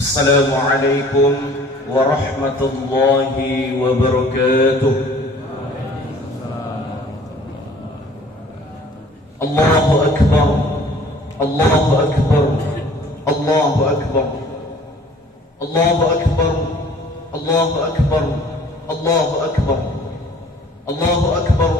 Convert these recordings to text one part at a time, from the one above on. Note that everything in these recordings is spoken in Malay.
Assalamualaikum warahmatullahi wabarakatuh. Allahu Akbar, Allahu Akbar, Allahu Akbar, Allahu Akbar, Allahu Akbar, Allahu Akbar, Allahu Akbar,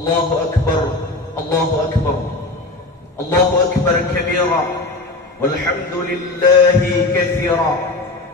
Allahu Akbar, Allahu Akbar, Allahu Akbar kabira, walhamdulillahi kathira,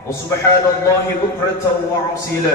wa subhanallahi bukratan wa asila.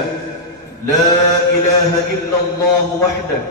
La ilaha illallah wahdah,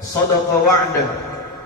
sadaqa wa'dah,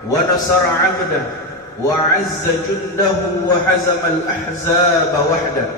wa nasara 'abdah, wa 'azza jundahu, wa hazama al-ahzaba wahdah.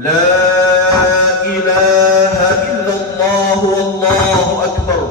La ilaha illallah, wallahu akbar,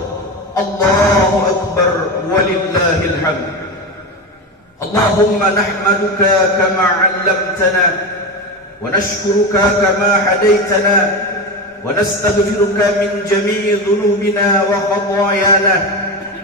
Allahu akbar, walillahil hamd. Allahumma nahmaduka kama 'allamtana, wa nashkuruka kama hadaitana, wa nastaghfiruka min jami'i dhunubina wa khataayana,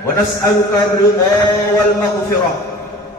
wa nas'aluka ar-ridha wal maghfirah,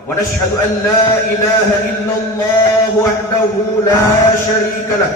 wa nashhadu an la ilaha illallah wahdahu la sharika lah,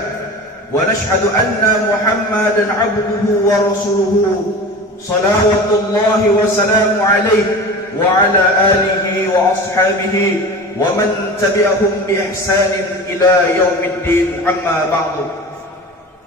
wa nashhadu anna Muhammadan 'abduhu wa rasuluhu salawatullahi wa salamu alayhi wa ala alihi wa ashabihi wa man tabi'ahum bi ihsanin ila yaumiddin, amma ba'du.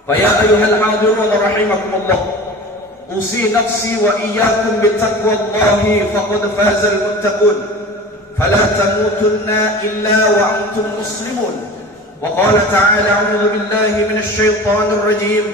Fa ya ayyuhal hadirun rahimakumullah, usi nafsi wa iyyakum bi taqwallahi faqad fazal muttaqun, fala tamutunna illa wa antum muslimun. Wa qala ta'ala a'udzu billahi minasy syaithanir rajim,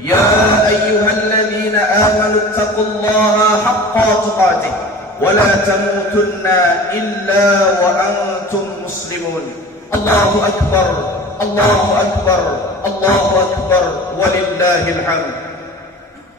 ya ayyuhalladzina amanu taqullaha haqqa tuqatih wa la tamutunna illa wa antum muslimun. Allahu akbar, Allahu akbar, Allahu akbar, walillahil hamd.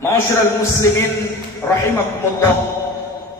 Ma'asyiral muslimin rahimakumullah,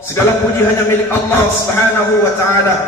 segala puji hanya milik Allah Subhanahu wa taala,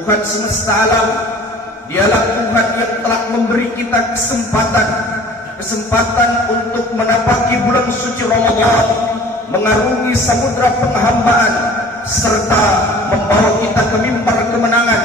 Tuhan semesta alam. Dialah Tuhan yang telah memberi kita kesempatan untuk menapaki bulan suci Ramadan, mengarungi samudra penghambaan, serta membawa kita ke mimbar kemenangan.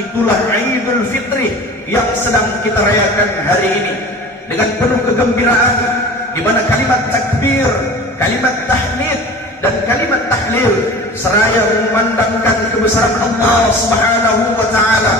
Itulah Idul Fitri yang sedang kita rayakan hari ini dengan penuh kegembiraan, di mana kalimat takbir, kalimat tahmid, dan kalimat tahlil seraya memandangkan kebesaran Allah Subhanahu wa taala,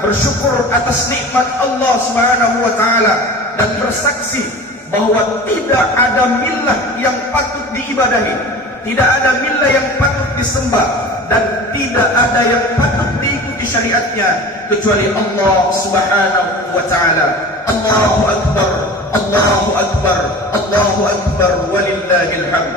bersyukur atas nikmat Allah Subhanahu wa taala, dan bersaksi bahwa tidak ada millah yang patut diibadahi, tidak ada millah yang patut disembah, dan tidak ada yang patut diikuti syariatnya kecuali Allah Subhanahu wa taala. Allahu akbar, Allahu akbar, Allahu akbar, walillahil hamd.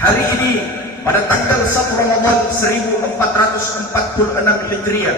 Hari ini pada tanggal 1 Ramadan 1446 Hijriah,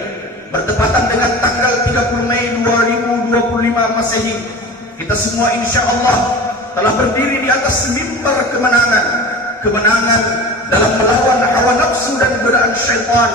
bertepatan dengan tanggal 30 Mei 2025 Masehi, kita semua insyaAllah telah berdiri di atas mimbar kemenangan. Kemenangan dalam melawan hawa nafsu dan godaan syaitan.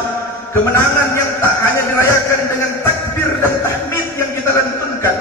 Kemenangan yang tak hanya dirayakan dengan takbir dan tahmid yang kita lantunkan,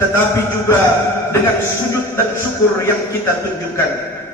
tetapi juga dengan sujud dan syukur yang kita tunjukkan.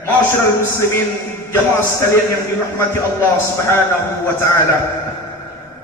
Ma'asyiral muslimin, jamaah sekalian yang dirahmati Allah Subhanahu wa taala,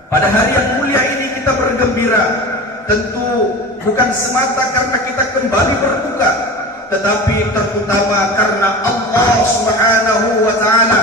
pada hari yang mulia ini kita bergembira, tentu bukan semata karena kita kembali berbuka, tetapi terutama karena Allah Subhanahu wa taala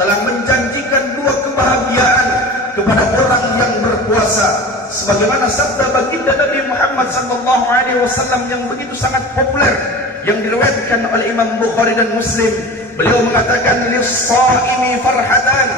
telah menjanjikan dua kebahagiaan kepada orang yang berpuasa, sebagaimana sabda baginda Nabi Muhammad sallallahu alaihi wasallam yang begitu sangat populer yang diriwayatkan oleh Imam Bukhari dan Muslim. Beliau mengatakan, lis-shaimi farhatan,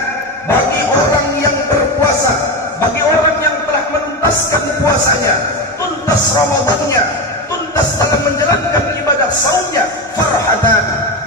bagi orang yang berpuasa, bagi orang yang telah menuntaskan puasanya, tuntas Ramadannya, tuntas dalam menjalankan ibadah saumnya, farhatan,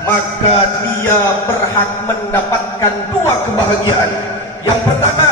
maka dia berhak mendapatkan dua kebahagiaan. Yang pertama,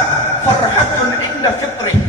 farhatun inda fitrih,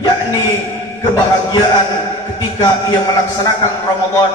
yakni kebahagiaan ketika ia melaksanakan Ramadan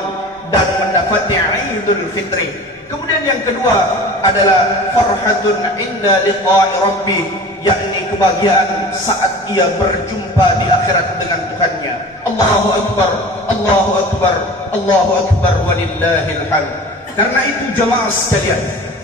dan mendapati Idul Fitri. Kemudian yang kedua adalah farhatun inda liqa'i rabbi, yakni kebahagiaan saat ia berjumpa di akhirat dengan Tuhannya. Allahu akbar, Allahu akbar, Allahu akbar, walillahil hamd. Karena itu jamaah sekalian,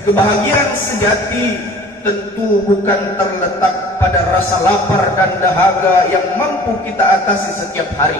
kebahagiaan sejati tentu bukan terletak pada rasa lapar dan dahaga yang mampu kita atasi setiap hari.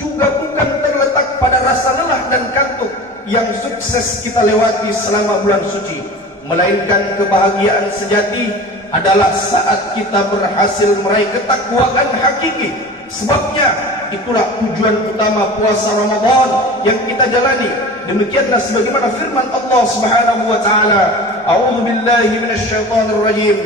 juga bukan terletak pada rasa lelah dan kantuk yang sukses kita lewati selama bulan suci, melainkan kebahagiaan sejati adalah saat kita berhasil meraih ketakwaan hakiki. Sebabnya itulah tujuan utama puasa Ramadan yang kita jalani. Demikianlah sebagaimana firman Allah Subhanahu wa taala, a'udzu billahi minasyaitonir rajim,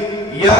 ya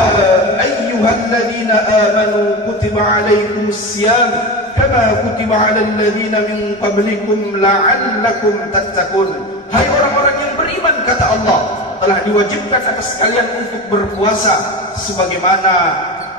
ayyuhalladzina amanu kutiba 'alaikumus syiyam kama kutiba 'alal ladzina min qablikum la'allakum tattaqun. Hai orang-orang yang beriman, kata Allah, telah diwajibkan atas kalian untuk berpuasa sebagaimana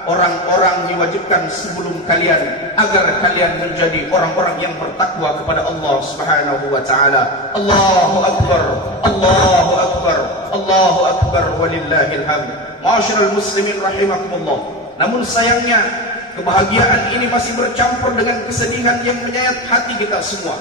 orang-orang diwajibkan sebelum kalian, agar kalian menjadi orang-orang yang bertakwa kepada Allah Subhanahu wa taala. Allahu akbar, Allahu akbar, Allahu akbar, walillahil hamd. Ma'asyiral muslimin rahimakumullah. Namun sayangnya kebahagiaan ini masih bercampur dengan kesedihan yang menyayat hati kita semua.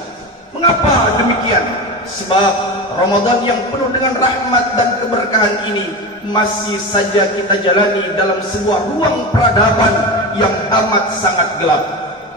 Mengapa demikian? Sebab Ramadan yang penuh dengan rahmat dan keberkahan ini masih saja kita jalani dalam sebuah ruang peradaban yang amat sangat gelap.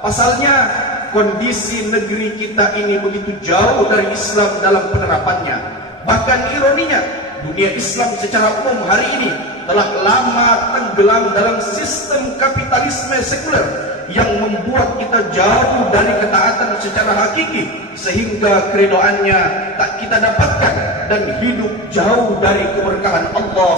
Pasalnya, kondisi negeri kita ini begitu jauh dari Islam dalam penerapannya. Bahkan ironinya, dunia Islam secara umum hari ini telah lama tenggelam dalam sistem kapitalisme sekuler yang membuat kita jauh dari ketaatan secara hakiki, sehingga keredoannya tak kita dapatkan dan hidup jauh dari keberkahan Allah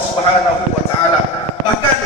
Subhanahu wa taala. Bahkan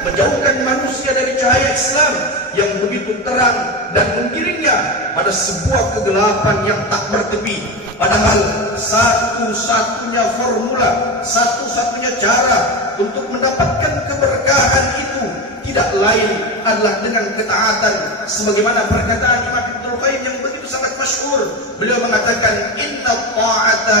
menjauhkan manusia dari cahaya Islam yang begitu terang dan menggiringnya pada sebuah kegelapan yang tak bertepi. Padahal satu-satunya formula, satu-satunya cara untuk mendapatkan keberkahan itu tidak lain adalah dengan ketaatan. Sebagaimana perkataan Imam Ibnu Qayyim yang begitu sangat masyhur, beliau mengatakan, inna ta'ata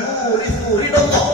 yurithu ridallah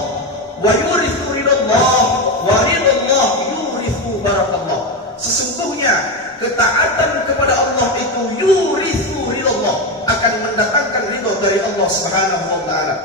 wa yurithu ridallah wa ridallah yurithu barakallah. Sesungguhnya ketaatan kepada Allah itu yurithu ridallah, akan mendatangkan ridho dari Allah Subhanahu wa taala.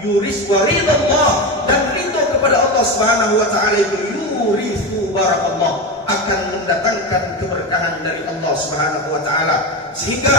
Yuris wa ridallah, dan ridho kepada Allah Subhanahu wa taala itu yurithu barakallah, akan mendatangkan keberkahan dari Allah Subhanahu wa taala. Sehingga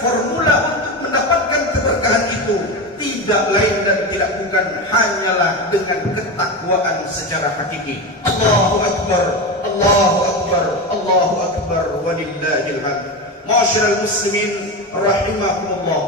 formula untuk mendapatkan keberkahan itu tidak lain dan tidak bukan hanyalah dengan ketakwaan secara hakiki. Allahu akbar, Allahu akbar, Allahu akbar, walillahil hamd. Ma'asyiral muslimin rahimakumullah.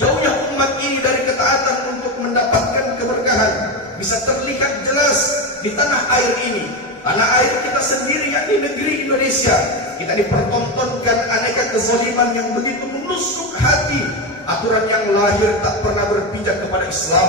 Jauhnya umat ini dari ketaatan untuk mendapatkan keberkahan bisa terlihat jelas di tanah air ini. Tanah air kita sendiri, yakni negeri Indonesia. Kita dipertontonkan aneka kezaliman yang begitu menusuk hati. Aturan yang lahir tak pernah berpijak kepada Islam.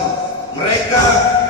Mereka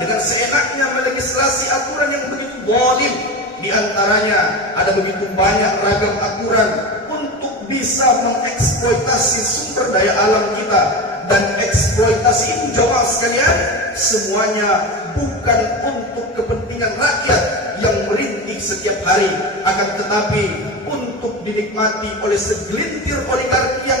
dengan seenaknya melegislasi aturan yang begitu zalim. Di antaranya ada begitu banyak ragam aturan untuk bisa mengeksploitasi sumber daya alam kita. Dan eksploitasi itu, jamaah sekalian, semuanya bukan untuk kepentingan rakyat yang merintih setiap hari, akan tetapi untuk dinikmati oleh segelintir oligarki yang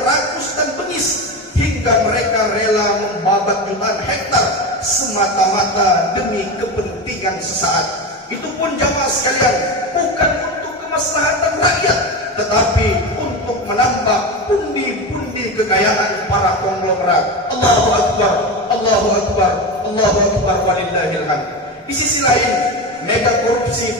rakus dan bengis, hingga mereka rela membabat jutaan hektar semata-mata demi kepentingan sesaat. Itu pun, jamaah sekalian, bukan untuk kemaslahatan rakyat, tetapi untuk menambah pundi-pundi kekayaan para konglomerat. Allahu akbar, Allahu akbar, Allahu akbar, walillahil hamd. Di sisi lain, mega korupsi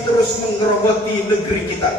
terus menggerogoti negeri kita.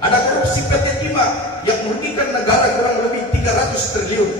Ada korupsi PT Timah yang merugikan negara kurang lebih 300 triliun.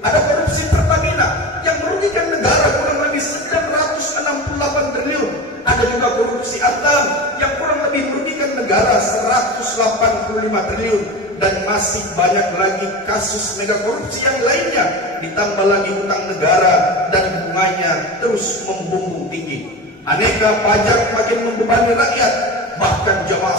Ada korupsi Pertamina yang merugikan negara kurang lebih 968 triliun. Ada juga korupsi Antam yang kurang lebih merugikan negara 185 triliun. Dan masih banyak lagi kasus mega korupsi yang lainnya. Ditambah lagi utang negara dan bunganya terus membumbung tinggi. Aneka pajak makin membebani rakyat. Bahkan jamaah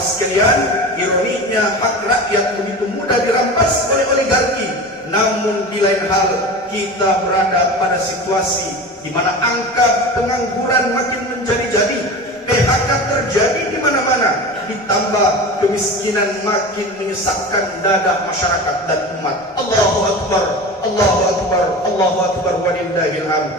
sekalian, ironinya hak rakyat begitu mudah dirampas oleh oligarki. Namun di lain hal, kita berada pada situasi di mana angka pengangguran makin menjadi-jadi, PHK terjadi di mana-mana, ditambah kemiskinan makin menyesakkan dada masyarakat dan umat. Allahu akbar, Allahu akbar, Allahu akbar, walillahil hamd.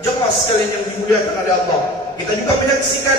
Jemaah sekalian yang dimuliakan oleh Allah, kita juga menyaksikan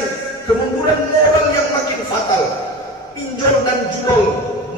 kemunduran moral yang makin fatal. Pinjol dan judol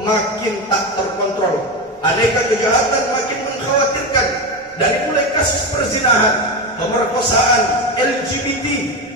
makin tak terkontrol. aneka kejahatan makin mengkhawatirkan, dari mulai kasus perzinahan, pemerkosaan, LGBT,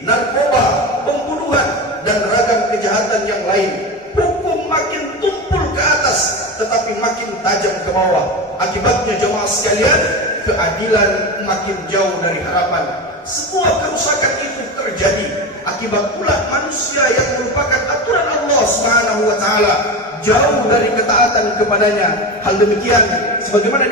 narkoba, pembunuhan, dan ragam kejahatan yang lain. Hukum makin tumpul ke atas, tetapi makin tajam ke bawah. Akibatnya jemaah sekalian, keadilan makin jauh dari harapan. Semua kerusakan itu terjadi akibat ulah manusia yang merupakan aturan Allah Subhanahu wa taala, jauh dari ketaatan kepadanya. Hal demikian sebagaimana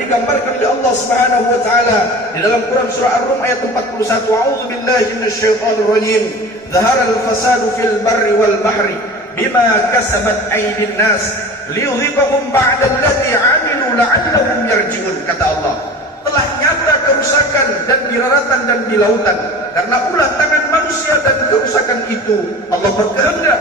digambarkan oleh Allah Subhanahu wa taala di dalam Quran surah Ar-Rum ayat 41, A'udzu billahi minasyaitonir rajim. Zaharal fasadu fil barri wal bahri bima kasabat aydin nas liyudhiqahum ba'da alladhi 'amilu la'allahum yarji'un. Kata Allah, telah nyata kerusakan dan di daratan dan di lautan karena ulah tangan manusia, dan kerusakan itu Allah berkehendak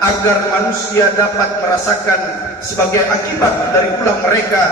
agar manusia dapat merasakan sebagai akibat dari ulah mereka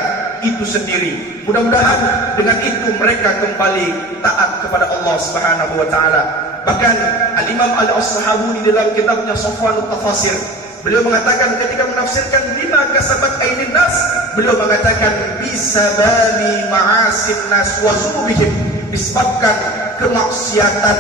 itu sendiri. Mudah-mudahan dengan itu mereka kembali taat kepada Allah Subhanahu wa taala. Bahkan Al-Imam Al-Ashabuni dalam kitabnya Safwanut Tafasir, beliau mengatakan ketika menafsirkan bima kasabat aydin nas, beliau mengatakan bisabani ma'asin nas wa dzunubihim, disebabkan kemaksiatan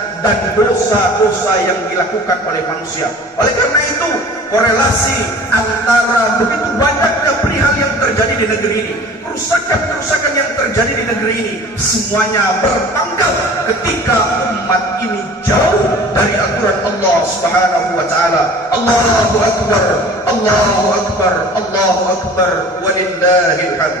dan dosa-dosa yang dilakukan oleh manusia. Oleh karena itu, korelasi antara begitu banyaknya perihal yang terjadi di negeri ini, kerusakan-kerusakan yang terjadi di negeri ini, semuanya berpangkal ketika umat ini jauh dari aturan Allah Subhanahu wa taala. Allahu akbar, Allahu akbar, Allahu akbar, walillahil hamd.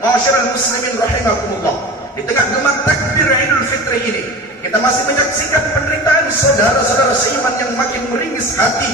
Ma'asyiral muslimin rahimakumullah, di tengah gemak takbir Idul Fitri ini, kita masih menyaksikan penderitaan saudara-saudara seiman yang makin meringis hati,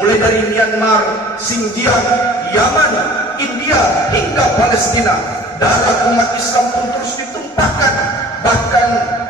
mulai dari Myanmar, Xinjiang, Yaman, India, hingga Palestina. Darah umat Islam pun terus ditumpahkan. Bahkan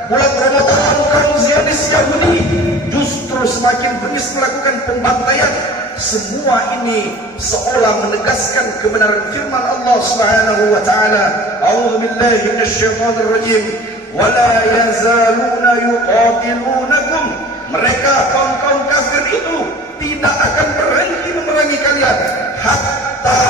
bulan Ramadan kaum Zionis Yahudi justru semakin bengis melakukan pembantaian. Semua ini seolah menegaskan kebenaran firman Allah Subhanahu wa taala. A'udzu billahi minasyaitonir rajim. Wala yazaluna yuqatilunakum. Mereka kaum-kaum kafir itu tidak akan berhenti memerangi kalian hatta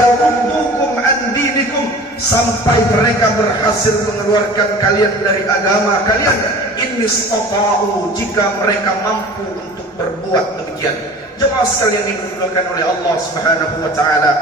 yaruddukum an dinikum, sampai mereka berhasil mengeluarkan kalian dari agama kalian. In istata'u, jika mereka mampu untuk berbuat demikian. Jemaah sekalian yang dimuliakan oleh Allah Subhanahu wa taala.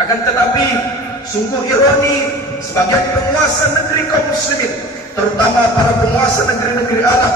Akan tetapi sungguh ironi, sebagian penguasa negeri kaum muslimin, terutama para penguasa negeri-negeri Arab,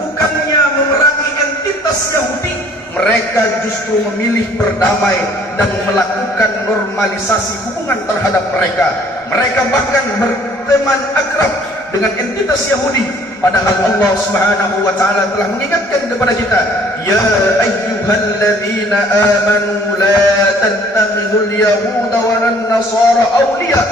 bukannya memerangi entitas Yahudi, mereka justru memilih berdamai dan melakukan normalisasi hubungan terhadap mereka. Mereka bahkan berteman akrab dengan entitas Yahudi, padahal Allah Subhanahu wa taala telah mengingatkan kepada kita, ya ayyuhalladzina amanu la tattakhidul yahuda wan nasara awliya.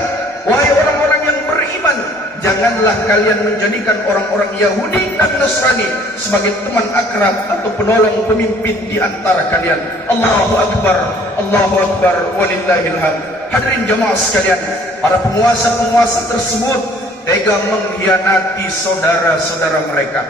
Wahai orang-orang yang beriman, janganlah kalian menjadikan orang-orang Yahudi dan Nasrani sebagai teman akrab atau penolong pemimpin di antara kalian. Allahu akbar, Allahu akbar, walillahil hamd. Hadirin jemaah sekalian, para penguasa-penguasa tersebut tega mengkhianati saudara-saudara mereka.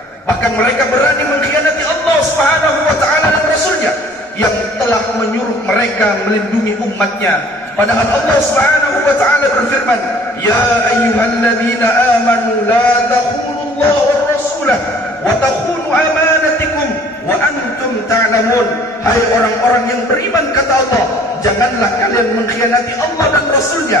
Bahkan mereka berani mengkhianati Allah Subhanahu wa taala dan Rasulnya yang telah menyuruh mereka melindungi umatnya. Padahal Allah Subhanahu wa taala berfirman, ya ayyuhalladzina amanu la takhunu Allah war rasulah wa takhunu amanatikum wa antum ta'lamun. Hai orang-orang yang beriman, kata Allah, janganlah kalian mengkhianati Allah dan Rasulnya,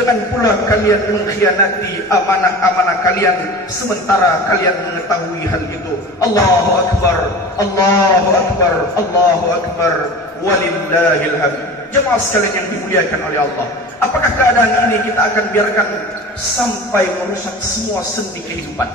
jangan pula kalian mengkhianati amanah-amanah kalian sementara kalian mengetahui hal itu. Allahu akbar, Allahu akbar, Allahu akbar, walillahil hamd. Jemaah sekalian yang dimuliakan oleh Allah, apakah keadaan ini kita akan biarkan sampai merusak semua sendi kehidupan,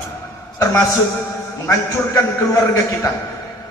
termasuk menghancurkan keluarga kita?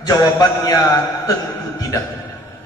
Jawabannya tentu tidak.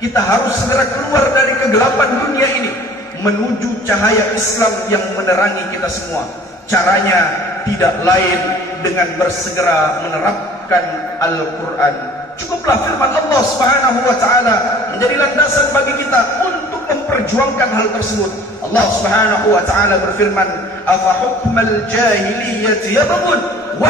Kita harus segera keluar dari kegelapan dunia ini menuju cahaya Islam yang menerangi kita semua. Caranya tidak lain dengan bersegera menerapkan Al-Quran. Cukuplah firman Allah Subhanahu wa taala menjadi landasan bagi kita untuk memperjuangkan hal tersebut. Allah Subhanahu wa taala berfirman, "Afa hukmal jahiliyyati yabghun wa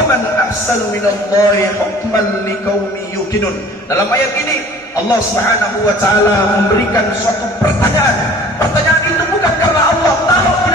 man ahsanu minallahi hukman liqaumin yuqinun." Dalam ayat ini Allah Subhanahu wa taala memberikan suatu pertanyaan. Pertanyaan itu bukan karena Allah tahu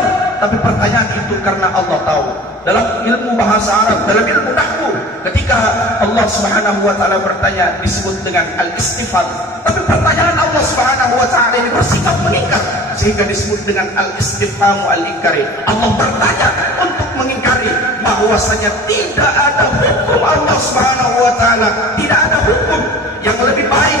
tapi pertanyaan itu karena Allah tahu. Dalam ilmu bahasa Arab, dalam ilmu nahwu, ketika Allah Subhanahu wa taala bertanya disebut dengan al-istifham. Tapi pertanyaan Allah Subhanahu wa taala ini bersifat meningkat sehingga disebut dengan al-istifham al-inkari. Allah bertanya untuk mengingkari bahwasanya tidak ada hukum Allah Subhanahu wa taala, tidak ada hukum yang lebih baik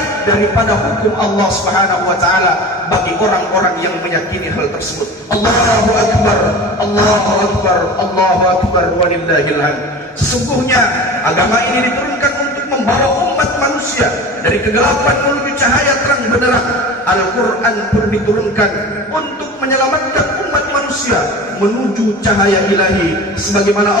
daripada hukum Allah Subhanahu wa taala bagi orang-orang yang meyakini hal tersebut. Allahu akbar, Allahu akbar, Allahu akbar walillahil hamd. Sesungguhnya agama ini diturunkan untuk membawa umat manusia dari kegelapan menuju cahaya terang benderang. Al-Qur'an pun diturunkan untuk menyelamatkan umat manusia menuju cahaya ilahi, sebagaimana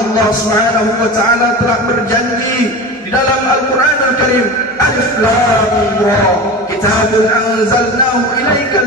Allah Subhanahu wa taala telah berjanji di dalam Al-Quran Al-Karim, Alif Lam Ra, kitabun anzalnahu ilaika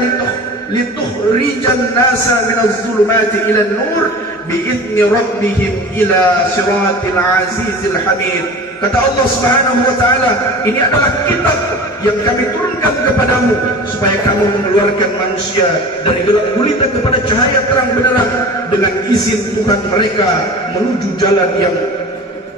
litukhrijan nasa minaz zulumati ilan nur biizni rabbihim ila siratil azizil hamid. Kata Allah Subhanahu wa taala, ini adalah kitab yang kami turunkan kepadamu supaya kamu mengeluarkan manusia dari gelap gulita kepada cahaya terang benderang dengan izin Tuhan mereka menuju jalan yang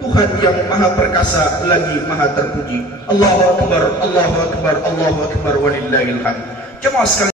Tuhan yang maha perkasa lagi maha terpuji. Allahu akbar, Allahu akbar, Allahu akbar walillahil hamd. Jemaah sekalian